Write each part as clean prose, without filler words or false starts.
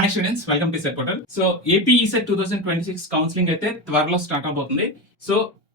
Hi students, welcome to set portal. So AP ECET 2026 counselling అయితే త్వరలో start అవబోతుంది. So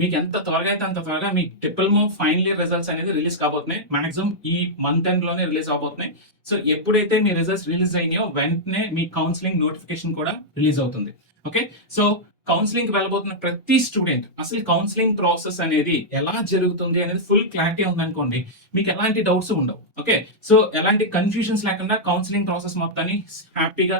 మీకు ఎంత త్వరగా అయితే అంత త్వరగా మీ డిప్లొమా ఫైనల్ ఇయర్ రిజల్ట్స్ అనేది రిలీజ్ కాబోతున్నాయి. మాక్సిమం ఈ మంత్ ఎండ్ లోనే రిలీజ్ అవబోతున్నాయి. సో ఎప్పుడైతే మీ రిజల్ట్స్ రిలీజ్ అయినాయో వెంటనే మీ కౌన్సిలింగ్ నోటిఫికేషన్ కూడా రిలీజ్ అవుతుంది. ఓకే, సో కౌన్సిలింగ్ వెళ్ళబోతున్న ప్రతి స్టూడెంట్ అసలు కౌన్సిలింగ్ ప్రాసెస్ అనేది ఎలా జరుగుతుంది అనేది ఫుల్ క్లారిటీ ఉందనుకోండి, మీకు ఎలాంటి డౌట్స్ ఉండవు. ఓకే, సో ఎలాంటి కన్ఫ్యూజన్స్ లేకుండా కౌన్సిలింగ్ ప్రాసెస్ మొత్తాన్ని హ్యాపీగా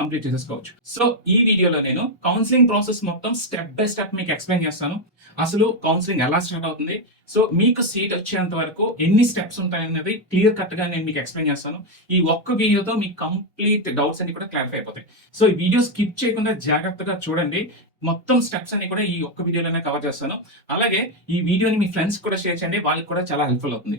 కంప్లీట్ చేసేసుకోవచ్చు. సో ఈ వీడియోలో నేను కౌన్సిలింగ్ ప్రాసెస్ మొత్తం స్టెప్ బై స్టెప్ మీకు ఎక్స్ప్లెయిన్ చేస్తాను. అసలు కౌన్సిలింగ్ ఎలా స్టార్ట్ అవుతుంది, సో మీకు సీట్ వచ్చేంత వరకు ఎన్ని స్టెప్స్ ఉంటాయనేది క్లియర్ కట్ గా నేను మీకు ఎక్స్ప్లెయిన్ చేస్తాను. ఈ ఒక్క వీడియోతో మీకు కంప్లీట్ డౌట్స్ అన్ని కూడా క్లారిఫై అయిపోతాయి. సో ఈ వీడియో స్కిప్ చేయకుండా జాగ్రత్తగా చూడండి. మొత్తం స్టెప్స్ అన్ని కూడా ఈ ఒక్క వీడియోలోనే కవర్ చేస్తాను. అలాగే ఈ వీడియోని మీ ఫ్రెండ్స్ కూడా షేర్ చేయండి, వాళ్ళకి కూడా చాలా హెల్ప్ఫుల్ అవుతుంది.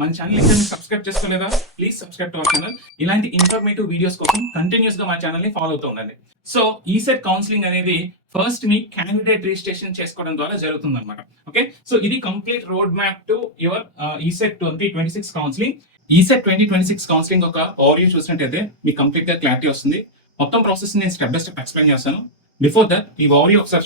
మన ఛానల్ ఇంకా మీరు సబ్స్క్రైబ్ చేసుకోలేదా, please subscribe to our channel. ఇలాంటి ఇన్ఫర్మేటివ్ వీడియోస్ కోసం కంటిన్యూస్ గా మన ఛానల్ ని ఫాలో అవుతూ ఉండండి. సో ఈసెట్ కౌన్సిలింగ్ అనేది ఫస్ట్ మీ క్యాండిడేట్ రిజిస్ట్రేషన్ చేసుకోవడం ద్వారా జరుగుతుంది అనమాట. ఓకే, సో ఇది complete road map to your ECET 2026 counselling. ECET 2026 counselling ఒక ఓవర్వ్యూ చూసినట్టయితే మీకు కంప్లీట్ గా క్లారిటీ వస్తుంది. మొత్తం ప్రాసెస్ నేను స్టెప్ బై స్టెప్ ఎక్స్ప్లెయిన్ చేస్తాను. బిఫోర్ దట్ ఈ ఓవర్వ్యూ ఒకసారి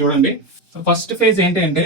చూడండి. సో ఫస్ట్ ఫేజ్ ఏంటంటే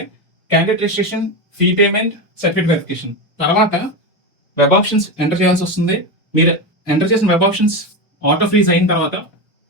candidate registration, fee payment, certificate verification. తర్వాత వెబ్ ఆప్షన్స్ ఎంటర్ చేయాల్సి వస్తుంది. మీరు ఎంటర్ చేసిన వెబ్ ఆప్షన్స్ ఆటో ఫ్రీజ్ అయిన తర్వాత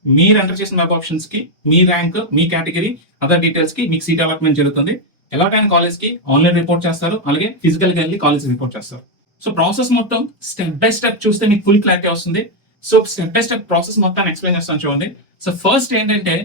మీరు ఎంటర్ చేసిన వెబ్ ఆప్షన్స్ కి మీ ర్యాంక్, మీ కేటగిరీ, అదర్ డీటెయిల్స్ కి మీకు సీట్ అలాట్మెంట్ జరుగుతుంది. ఎలాట్ అయిన కాలేజ్ కి ఆన్లైన్ రిపోర్ట్ చేస్తారు, అలాగే ఫిజికల్ గా వెళ్ళి కాలేజ్ రిపోర్ట్ చేస్తారు. సో ప్రాసెస్ మొత్తం స్టెప్ బై స్టెప్ చూస్తే మీకు ఫుల్ క్లారిటీ వస్తుంది. So step by step process మొత్తాన్ని ఎక్స్ప్లెయిన్ చేస్తాను చూడండి. సో ఫస్ట్ ఏంటంటే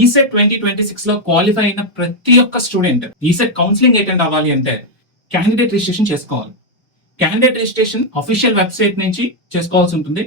ఈసెట్ 2026 లో క్వాలిఫై అయిన ప్రతి ఒక్క స్టూడెంట్ ఈసెట్ కౌన్సిలింగ్ అటెండ్ అవ్వాలి అంటే క్యాండిడేట్ రిజిస్ట్రేషన్ చేసుకోవాలి. క్యాండిడేట్ రిజిస్ట్రేషన్ అఫీషియల్ వెబ్సైట్ నుంచి చేసుకోవాల్సి ఉంటుంది.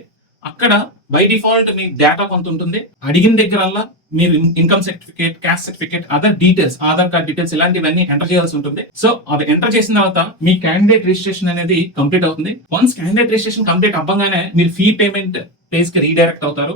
అక్కడ బై డిఫాల్ట్ మీ డేటా కొంత ఉంటుంది. అడిగిన దగ్గరల్లా మీరు income certificate, caste certificate, other details, Aadhaar card details ఇలాంటివన్నీ ఎంటర్ చేయాల్సి ఉంటుంది. సో అది ఎంటర్ చేసిన తర్వాత మీ క్యాండిడేట్ రిజిస్ట్రేషన్ అనేది కంప్లీట్ అవుతుంది. వన్స్ క్యాండిడేట్ రిజిస్ట్రేషన్ కంప్లీట్ అవ్వగానే మీరు ఫీ పేమెంట్ ప్లేస్ కి రీడైరెక్ట్ అవుతారు.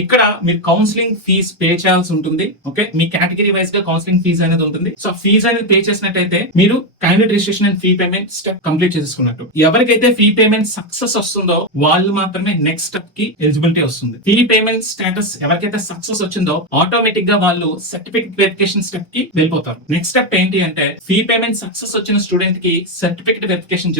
ఇక్కడ మీరు కౌన్సిలింగ్ ఫీజ్ పే చేయాల్సి ఉంటుంది. ఓకే, మీ కేటగిరీ వైజ్ గా కౌన్సిలింగ్ ఫీజ్ అనేది ఉంటుంది. సో ఫీజ్ అనేది పే చేసినట్టయితే మీరు candidate registration and fee payment step complete చేసుకున్నట్టు. ఎవరికైతే ఫీ పేమెంట్ సక్సెస్ వస్తుందో వాళ్ళు మాత్రమే నెక్స్ట్ స్టెప్ కి ఎలిజిబిలిటీ వస్తుంది. ఫీ పేమెంట్ స్టేటస్ ఎవరికైతే సక్సెస్ వచ్చిందో ఆటోమేటిక్ గా వాళ్ళు సర్టిఫికేట్ వెరిఫికేషన్ స్టెప్ కి వెళ్ళిపోతారు. నెక్స్ట్ స్టెప్ ఏంటి అంటే ఫీ పేమెంట్ సక్సెస్ వచ్చిన స్టూడెంట్ కి సర్టిఫికేట్ వెరిఫికేషన్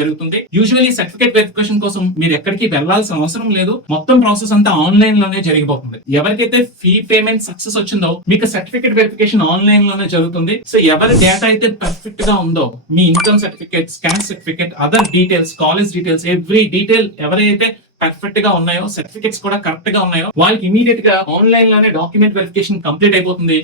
జరుగుతుంది. యూజువల్లీ సర్టిఫికేట్ వెరిఫికేషన్ కోసం మీరు ఎక్కడికి వెళ్లాల్సిన అవసరం లేదు. మొత్తం ప్రాసెస్ అంతా ఆన్లైన్ లోనే జరిగిపోతుంది. ఎవరికైతే ఫీ పేమెంట్ సక్సెస్ వచ్చిందో మీకు సర్టిఫికేట్ వెరిఫికేషన్ ఆన్లైన్ లోనే జరుగుతుంది. సో ఎవరి డేటా అయితే పర్ఫెక్ట్ గా ఉందో మీ income certificate, caste certificate, other details, college details, every detail ఎవరైతే పర్ఫెక్ట్ గా ఉన్నాయో, సర్టిఫికేట్స్ కూడా కరెక్ట్ గా ఉన్నాయో వాళ్ళకి ఇమీడియట్ గా ఆన్లైన్ లోనే డాక్యుమెంట్ వెరిఫికేషన్ కంప్లీట్ అయిపోతుంది.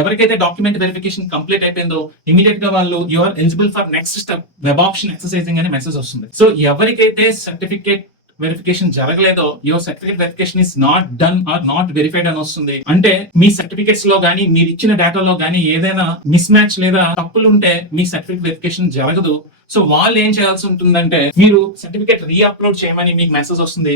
ఎవరికైతే డాక్యుమెంట్ వెరిఫికేషన్ కంప్లీట్ అయిపోయిందో ఇమీడియట్ గా వాళ్ళు you are eligible for next step web option exercising అనే మెసేజ్ వస్తుంది. సో ఎవరికైతే సర్టిఫికేట్ వెరిఫికేషన్ జరగలేదో your certificate verification is not done or not verified అని వస్తుంది. అంటే మీ సర్టిఫికేట్స్ లో గానీ మీరు ఇచ్చిన డేటాలో గానీ ఏదైనా మిస్ మ్యాచ్ లేదా తప్పులు ఉంటే మీ సర్టిఫికేట్ వెరిఫికేషన్ జరగదు. సో వాళ్ళు ఏం చేయాల్సి ఉంటుందంటే మీరు సర్టిఫికేట్ రీ అప్లోడ్ చేయమని మీకు మెసేజ్ వస్తుంది.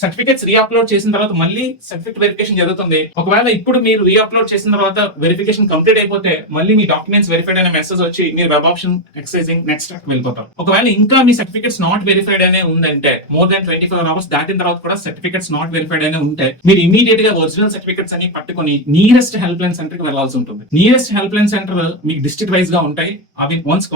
సర్టిఫికేట్స్ రీ అప్లోడ్ చేసిన తర్వాత మళ్ళీ సర్టిఫికేట్ వెరిఫికేషన్ జరుగుతుంది. ఒకవేళ ఇప్పుడు మీరు రీ అప్లోడ్ చేసిన తర్వాత వెరిఫికేషన్ కంప్లీట్ అయిపోతే మళ్ళీ మీ డాక్యుమెంట్స్ వెరిఫైడ్ అనే మెసేజ్ వచ్చి మీరు web option exercising next step వెళ్ళిపోతారు. ఒకవేళ ఇంకా మీ సర్టిఫికేట్స్ నాట్ వెరిఫైడ్ అనే ఉందంటే మోర్ దాన్ 24 hours దాటిన తర్వాత కూడా సర్టిఫికేట్స్ నాట్ వెరిఫైడ్ అనే ఉంటే మీరు ఇమీడియట్ గా ఒరిజినల్ సర్టిఫికేట్స్ అని పట్టుకొని నియరెస్ట్ హెల్ప్ లైన్ సెంటర్ కి వెళ్లాల్సి ఉంటుంది. నియరెస్ట్ హెల్ప్ లైన్ సెంటర్ మీకు డిస్ట్రిక్ట్ వైజ్ గా ఉంటాయి. అవి వన్స్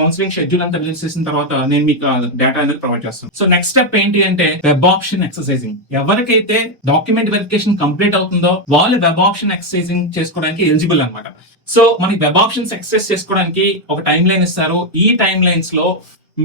కౌన్సిలింగ్ షెడ్యూల్ అంతా రిలీజ్ చేసిన తర్వాత నేను మీకు డేటా అనేది ప్రొవైడ్ చేస్తాను. సో నెక్స్ట్ స్టెప్ ఏంటి అంటే వెబ్ ఆప్షన్ ఎక్సర్సైజింగ్. ఎవరికైతే డాక్యుమెంట్ వెరిఫికేషన్ కంప్లీట్ అవుతుందో వాళ్ళు వెబ్ ఆప్షన్ ఎక్సర్సైజింగ్ చేసుకోవడానికి ఎలిజిబుల్ అనమాట. సో మనకి వెబ్ ఆప్షన్స్ ఎక్సర్సైజ్ చేసుకోవడానికి ఒక టైం లైన్ ఇస్తారు. ఈ టైం లైన్స్ లో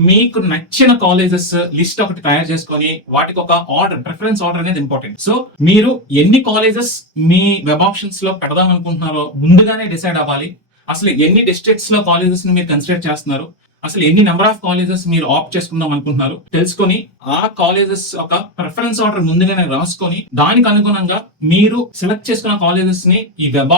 మీకు నచ్చిన కాలేజెస్ లిస్ట్ ఒకటి తయారు చేసుకొని వాటికి ఒక ఆర్డర్, ప్రిఫరెన్స్ ఆర్డర్ అనేది ఇంపార్టెంట్. సో మీరు ఎన్ని కాలేజెస్ మీ వెబ్ ఆప్షన్స్ లో పెడదాం అనుకుంటున్నారో ముందుగానే డిసైడ్ అవ్వాలి. అసలు ఎన్ని డిస్ట్రిక్ట్స్ లో కాలేజెస్ ని మీరు కన్సిడర్ చేస్తున్నారు, అసలు ఎన్ని నెంబర్ ఆఫ్ కాలేజెస్ మీరు ఆప్ట్ చేసుకుందాం అనుకుంటున్నారు తెలుసుకొని ఆ కాలేజెస్ ఒక ప్రిఫరెన్స్ ఆర్డర్ ముందుగానే రాసుకొని దానికి అనుగుణంగా మీరు సెలెక్ట్ చేసుకున్న కాలేజెస్ ని ఈ వెబ్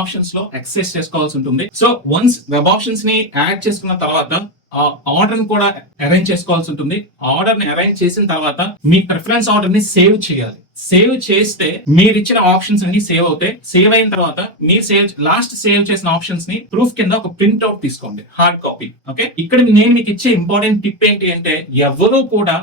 ఆప్షన్స్ లో యాక్సెస్ చేసుకోవాల్సి ఉంటుంది. సో వన్స్ వెబ్ ఆప్షన్స్ ని యాడ్ చేసుకున్న తర్వాత ఆ ఆర్డర్ ని కూడా అరేంజ్ చేసుకోవాల్సి ఉంటుంది. ఆర్డర్ ని అరేంజ్ చేసిన తర్వాత మీ ప్రిఫరెన్స్ ఆర్డర్ ని సేవ్ చేయాలి. సేవ్ చేస్తే మీరు ఇచ్చిన ఆప్షన్స్ అన్ని సేవ్ అవుతాయి. సేవ్ అయిన తర్వాత మీరు లాస్ట్ సేవ్ చేసిన ఆప్షన్స్ ని ప్రూఫ్ కింద ఒక ప్రింట్ అవుట్ తీసుకోండి, హార్డ్ కాపీ. ఓకే, ఇక్కడ నేను మీకు ఇచ్చే ఇంపార్టెంట్ టిప్ ఏంటి అంటే ఎవరు కూడా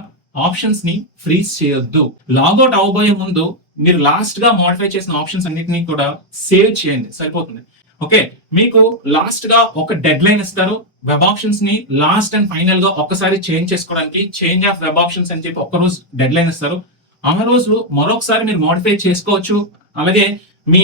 ఆప్షన్స్ ని ఫ్రీజ్ చేయొద్దు. లాగౌట్ అవబోయే ముందు మీరు లాస్ట్ గా మోడిఫై చేసిన ఆప్షన్స్ అన్నిటినీ కూడా సేవ్ చేయండి, సరిపోతుంది. ఓకే, మీకు లాస్ట్ గా ఒక డెడ్ లైన్ ఇస్తారు. వెబ్ ఆప్షన్స్ ని లాస్ట్ అండ్ ఫైనల్ గా ఒక్కసారి చేంజ్ చేసుకోవడానికి చేంజ్ ఆఫ్ వెబ్ ఆప్షన్స్ అని చెప్పి ఒక్క రోజు డెడ్ లైన్ ఇస్తారు. ఆ రోజు మరొకసారి మీరు మోడిఫై చేసుకోవచ్చు. అలాగే మీ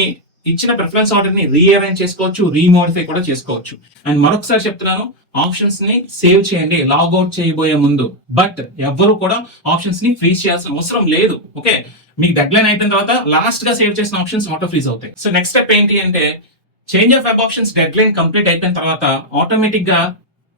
ఇచ్చిన ప్రిఫరెన్స్ ఆర్డర్ ని రీఅరేంజ్ చేసుకోవచ్చు, రీమోడిఫై కూడా చేసుకోవచ్చు. అండ్ మరొకసారి చెప్తున్నాను, ఆప్షన్స్ ని సేవ్ చేయండి లాగౌట్ చేయబోయే ముందు. బట్ ఎవ్వరు కూడా ఆప్షన్స్ ని ఫ్రీజ్ చేయాల్సిన అవసరం లేదు. ఓకే, మీకు డెడ్ లైన్ అయిపోయిన తర్వాత లాస్ట్ గా సేవ్ చేసిన ఆప్షన్స్ ఆటో ఫ్రీజ్ అవుతాయి. సో నెక్స్ట్ స్టెప్ ఏంటి అంటే, change of web options dead line complete అయిపోయిన తర్వాత ఆటోమేటిక్ గా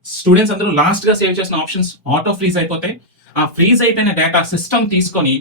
స్టూడెంట్స్ అందరూ లాస్ట్ గా సేవ్ చేసిన ఆప్షన్స్ ఆటో ఫ్రీజ్ అయిపోతాయి. ఆ ఫ్రీజ్ అయిపోయిన డేటా సిస్టమ్ తీసుకొని,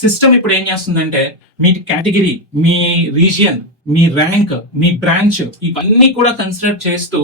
సిస్టమ్ ఇప్పుడు ఏం చేస్తుందంటే మీ కేటగిరీ, మీ రీజియన్, మీ ర్యాంక్, మీ బ్రాంచ్ ఇవన్నీ కూడా కన్సిడర్ చేస్తూ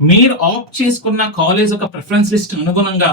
మీరు ఆప్ట్ చేసుకున్న కాలేజ్ ఒక ప్రిఫరెన్స్ లిస్ట్ అనుగుణంగా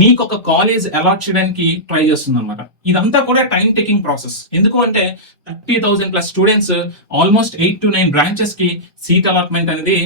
మీకు ఒక కాలేజ్ అలాట్ చేయడానికి ట్రై చేస్తుంది అనమాట. ఇదంతా కూడా టైం టేకింగ్ ప్రాసెస్. ఎందుకు అంటే 30,000+ స్టూడెంట్స్, ఆల్మోస్ట్ 8 to 9 బ్రాంచెస్ కి సీట్ అలాట్మెంట్ అనేది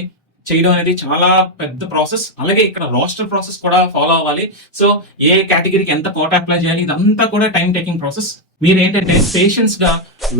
చేయడం అనేది చాలా పెద్ద ప్రాసెస్. అలాగే ఇక్కడ రోస్టర్ ప్రాసెస్ కూడా ఫాలో అవ్వాలి. సో ఏ కేటగిరీకి ఎంత కోటా అప్లై చేయాలి, ఇదంతా కూడా టైం టేకింగ్ ప్రాసెస్. మీరు ఏంటంటే పేషెన్స్ గా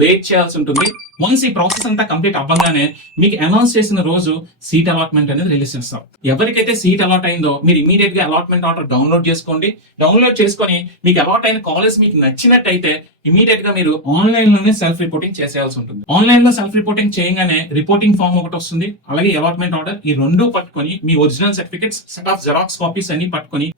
వెయిట్ చేయాల్సి ఉంటుంది. వన్స్ ఈ ప్రాసెస్ అంతా కంప్లీట్ అవ్వగానే మీకు అనౌన్స్ చేసిన రోజు సీట్ అలాట్మెంట్ అనేది రిలీజ్ చేస్తాం. ఎవరికైతే సీట్ అలాట్ అయిందో మీరు ఇమీడియట్ గా అలాట్మెంట్ ఆర్డర్ డౌన్లోడ్ చేసుకోండి. డౌన్లోడ్ చేసుకొని మీకు అలాట్ అయిన కాలేజ్ మీకు నచ్చినట్టయితే ఇమీడియట్ గా మీరు ఆన్లైన్ లోనే సెల్ఫ్ రిపోర్టింగ్ చేసేయాల్సి ఉంటుంది. ఆన్లైన్ లో సెల్ఫ్ రిపోర్టింగ్ చేయగానే రిపోర్టింగ్ ఫామ్ ఒకటి వస్తుంది, అలాగే అలాట్మెంట్ ఆర్డర్. ఈ రెండు పట్టుకొని మీ original certificates, set of xerox copies అన్ని పట్టుకొని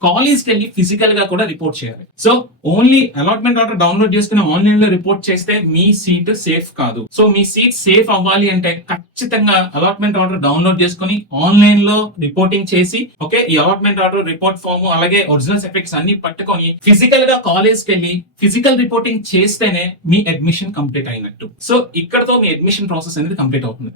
కాలేజ్ కి వెళ్ళి ఫిజికల్ గా కూడా రిపోర్ట్ చేయాలి. So only allotment order download చేసుకుని ఆన్లైన్ లో రిపోర్ట్ చేస్తే మీ సీట్ సేఫ్ కాదు. సో మీ సీట్ సేఫ్ అవ్వాలి అంటే ఖచ్చితంగా అలాట్మెంట్ ఆర్డర్ డౌన్లోడ్ చేసుకుని ఆన్లైన్ లో రిపోర్టింగ్ చేసి, ఓకే, ఈ అలాట్మెంట్ ఆర్డర్, రిపోర్ట్ ఫామ్, అలాగే ఒరిజినల్ సర్టిఫికెట్స్ అన్ని పట్టుకొని ఫిజికల్ గా కాలేజ్ కి వెళ్ళి ఫిజికల్ రిపోర్టింగ్ చేస్తేనే మీ అడ్మిషన్ కంప్లీట్ అయినట్టు. సో ఇక్కడతో మీ అడ్మిషన్ ప్రాసెస్ అనేది కంప్లీట్ అవుతుంది.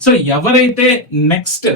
సో ఎవరైతే నెక్స్ట్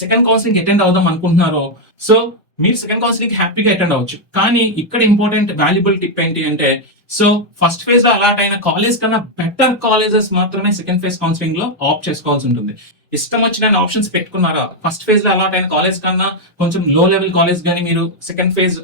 సెకండ్ కౌన్సిలింగ్ అటెండ్ అవుదాం అనుకుంటున్నారో, సో మీరు సెకండ్ కౌన్సిలింగ్ హ్యాపీగా అటెండ్ అవ్వచ్చు. కానీ ఇక్కడ ఇంపార్టెంట్ వాల్యుబుల్ టిప్ ఏంటి అంటే, సో ఫస్ట్ ఫేజ్ లో అలాట్ అయిన కాలేజ్ కన్నా బెటర్ కాలేజెస్ మాత్రమే సెకండ్ ఫేజ్ కౌన్సిలింగ్ లో ఆప్ట్ చేసుకోవాల్సి ఉంటుంది. ఇష్టం వచ్చిన ఆప్షన్స్ పెట్టుకున్నారా, ఫస్ట్ ఫేజ్ లో అలాట్ అయిన కాలేజ్ కన్నా కొంచెం లో లెవెల్ కాలేజ్ కానీ మీరు సెకండ్ ఫేజ్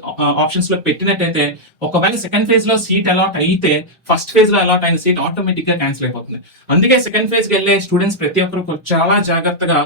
ఆప్షన్స్ లో పెట్టినట్టయితే, ఒకవేళ సెకండ్ ఫేజ్ లో సీట్ అలాట్ అయితే ఫస్ట్ ఫేజ్ లో అలాట్ అయిన సీట్ ఆటోమేటిక్ గా క్యాన్సిల్ అయిపోతుంది. అందుకే సెకండ్ ఫేజ్ కి వెళ్ళే స్టూడెంట్స్ ప్రతి ఒక్కరు చాలా జాగ్రత్తగా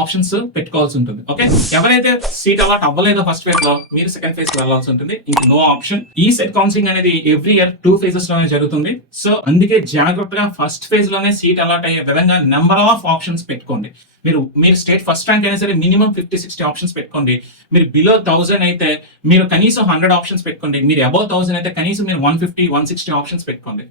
ఆప్షన్స్ పెట్టుకోవాల్సి ఉంటుంది. ఓకే, ఎవరైతే సీట్ అలాట్ అవ్వలేదో ఫస్ట్ ఫేజ్ లో, మీరు సెకండ్ ఫేజ్ కి వెళ్ళాల్సి ఉంటుంది. ఇంక నో ఆప్షన్. ఈ సెట్ కౌన్సిలింగ్ అనేది ఎవ్రీ ఇయర్ 2 phases లోనే జరుగుతుంది. సో అందుకే జాగ్రత్తగా ఫస్ట్ ఫేజ్ లోనే సీట్ అలాట్ అయ్యే విధంగా నెంబర్ ఆఫ్ ఆప్షన్స్ పెట్టుకోండి. మీరు స్టేట్ ఫస్ట్ ర్యాంక్ అయినా సరే మినిమం 50-60 ఆప్షన్స్ పెట్టుకోండి. మీరు బిలో 1000 అయితే మీరు కనీసం 100 ఆప్షన్స్ పెట్టుకోండి. మీరు అబౌవ్ 1000 అయితే కనీసం మీరు 150-160 ఆప్షన్స్ పెట్టుకోండి.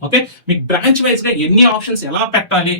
ఓకే, మీకు బ్రాంచ్ వైజ్ గా ఎన్ని ఆప్షన్స్ ఎలా పెట్టాలి,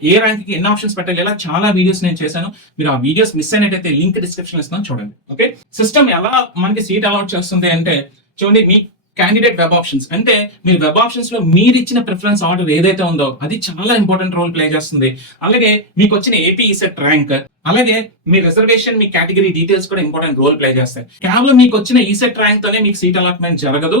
ఏ ర్యాంక్ కి ఎన్ని ఆప్షన్స్ పెట్టాలి, ఇలా చాలా వీడియోస్ నేను చేశాను. మీరు ఆ వీడియోస్ మిస్ అయినట్టయితే లింక్ డిస్క్రిప్షన్ ఇస్తాను, చూడండి. ఓకే, సిస్టమ్ ఎలా మనకి సీట్ అలాట్ చేస్తుంది అంటే, చూడండి, మీ క్యాండిడేట్ వెబ్ ఆప్షన్స్ అంటే మీరు వెబ్ ఆప్షన్స్ లో మీరు ఇచ్చిన ప్రిఫరెన్స్ ఆర్డర్ ఏదైతే ఉందో అది చాలా ఇంపార్టెంట్ రోల్ ప్లే చేస్తుంది. అలాగే మీకు వచ్చిన ఏపీ ఈసెట్ ర్యాంక్, అలాగే మీ రిజర్వేషన్, మీ కేటగిరీ డీటెయిల్స్ కూడా ఇంపార్టెంట్ రోల్ ప్లే చేస్తాయి. కేవలం మీకు వచ్చిన ఈసెట్ ర్యాంక్ తోనే మీకు సీట్ అలాట్మెంట్ జరగదు.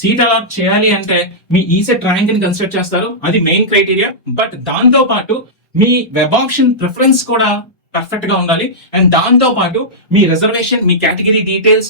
సీట్ అలాట్ చేయాలి అంటే మీ ఈసెట్ ర్యాంక్ ని కన్సిడర్ చేస్తారు, అది మెయిన్ క్రైటీరియా. బట్ దాంతో పాటు మీ వెబ్ ఆప్షన్ ప్రిఫరెన్స్ కూడా పర్ఫెక్ట్ గా ఉండాలి. అండ్ దాంతో పాటు మీ రిజర్వేషన్, మీ కేటగిరీ డీటెయిల్స్,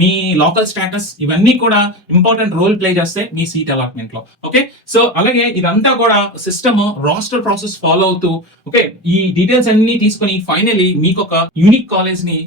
మీ లోకల్ స్టేటస్, ఇవన్నీ కూడా ఇంపార్టెంట్ రోల్ ప్లే చేస్తాయి మీ సీట్ అలాట్మెంట్ లో. ఓకే, సో అలాగే ఇదంతా కూడా సిస్టమ్ రోస్టర్ ప్రాసెస్ ఫాలో అవుతూ, ఓకే, ఈ డీటెయిల్స్ అన్ని తీసుకొని ఫైనలీ మీకు ఒక యూనిక్ కాలేజ్ ని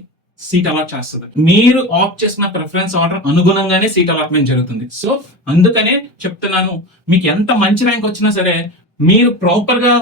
సీట్ అలాట్ చేస్తుంది. మీరు ఆప్ట్ చేసిన ప్రిఫరెన్స్ ఆర్డర్ అనుగుణంగానే సీట్ అలాట్మెంట్ జరుగుతుంది. సో అందుకనే చెప్తున్నాను, మీకు ఎంత మంచి ర్యాంక్ వచ్చినా సరే మీరు ప్రాపర్ గా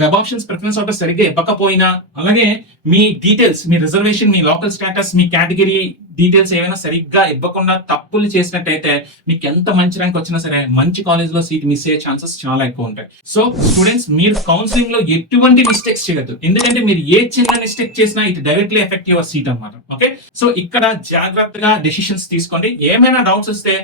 వెబ్ ఆప్షన్స్ ప్రిఫరెన్స్ ఆర్డర్ సరిగ్గా ఇవ్వకపోయినా, అలాగే మీ డీటెయిల్స్, మీ రిజర్వేషన్, మీ లోకల్ స్టేటస్, మీ కేటగిరీ డీటెయిల్స్ ఏమైనా సరిగ్గా ఇవ్వకుండా తప్పులు చేసినట్టయితే మీకు ఎంత మంచి ర్యాంక్ వచ్చినా సరే మంచి కాలేజ్ లో సీట్ మిస్ అయ్యే ఛాన్సెస్ చాలా ఎక్కువ ఉంటాయి. సో స్టూడెంట్స్, మీరు కౌన్సిలింగ్ లో ఎటువంటి మిస్టేక్స్ చేయొద్దు. ఎందుకంటే మీరు ఏ చిన్న మిస్టేక్ చేసినా it directly effect your seat అన్నమాట. ఓకే, సో ఇక్కడ జాగ్రత్తగా డెసిషన్స్ తీసుకోండి. ఏమైనా డౌట్స్ వస్తే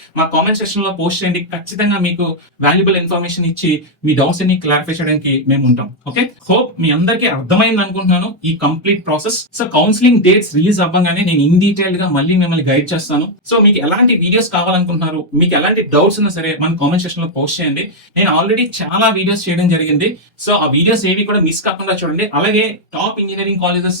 మా కామెంట్ సెక్షన్ లో పోస్ట్ చేయండి. ఖచ్చితంగా మీకు వాల్యుబుల్ ఇన్ఫర్మేషన్ ఇచ్చి మీ డౌట్స్ అన్ని క్లారిఫై చేయడానికి మేము ఉంటాం. ఓకే, హోప్ మీ అందరికీ అర్థమైంది అనుకుంటున్నాను ఈ complete process. So counselling dates release అవ్వగానే నేను ఇన్ డీటెయిల్ గా మళ్ళీ మిమ్మల్ని గైడ్ చేస్తాను. సో మీకు ఎలాంటి వీడియోస్ కావాలనుకుంటున్నారు, మీకు ఎలాంటి డౌట్స్ ఉన్నా సరే మన కామెంట్ సెక్షన్ లో పోస్ట్ చేయండి. నేను ఆల్రెడీ చాలా వీడియోస్ చేయడం జరిగింది. సో ఆ వీడియోస్ ఏవి కూడా మిస్ కాకుండా చూడండి. అలాగే టాప్ ఇంజనీరింగ్ కాలేజెస్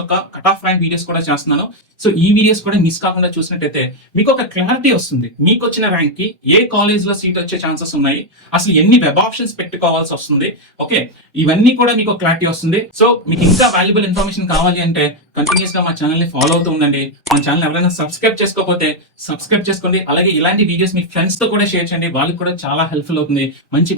యొక్క కట్ ఆఫ్ ర్యాంక్ వీడియోస్ కూడా చేస్తున్నాను. సో ఈ వీడియోస్ కూడా మిస్ కాకుండా చూసినట్టయితే మీకు ఒక క్లారిటీ వస్తుంది. మీకు వచ్చిన ర్యాంక్ కి ఏ కాలేజ్ లో సీట్ వచ్చే ఛాన్సెస్ ఉన్నాయి, అసలు ఎన్ని వెబ్ ఆప్షన్స్ పెట్టుకోవాల్సి వస్తుంది. ఓకే, ఇవన్నీ కూడా మీకు క్లారిటీ వస్తుంది. సో మీకు ఇంకా వాల్యుబుల్ ఇన్ఫర్మేషన్ కావాలి అంటే కంటిన్యూస్ గా మా ఛానల్ ని ఫాలో అవుతూ ఉండండి. మన ఛానల్ ఎవరైనా సబ్స్క్రైబ్ చేసుకోకపోతే సబ్స్క్రైబ్ చేసుకోండి. అలాగే ఇలాంటి వీడియోస్ మీ ఫ్రెండ్స్ తో కూడా షేర్ చేయండి. వాళ్ళకి కూడా చాలా హెల్ప్ఫుల్ అవుతుంది. మంచి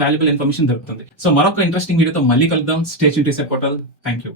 వాల్యుబుల్ ఇన్ఫర్మేషన్ దొరుకుతుంది. సో మరొక ఇంట్రెస్టింగ్ వీడియోతో మళ్ళీ కలుద్దాం. Stay tuned to research portal. Thank you.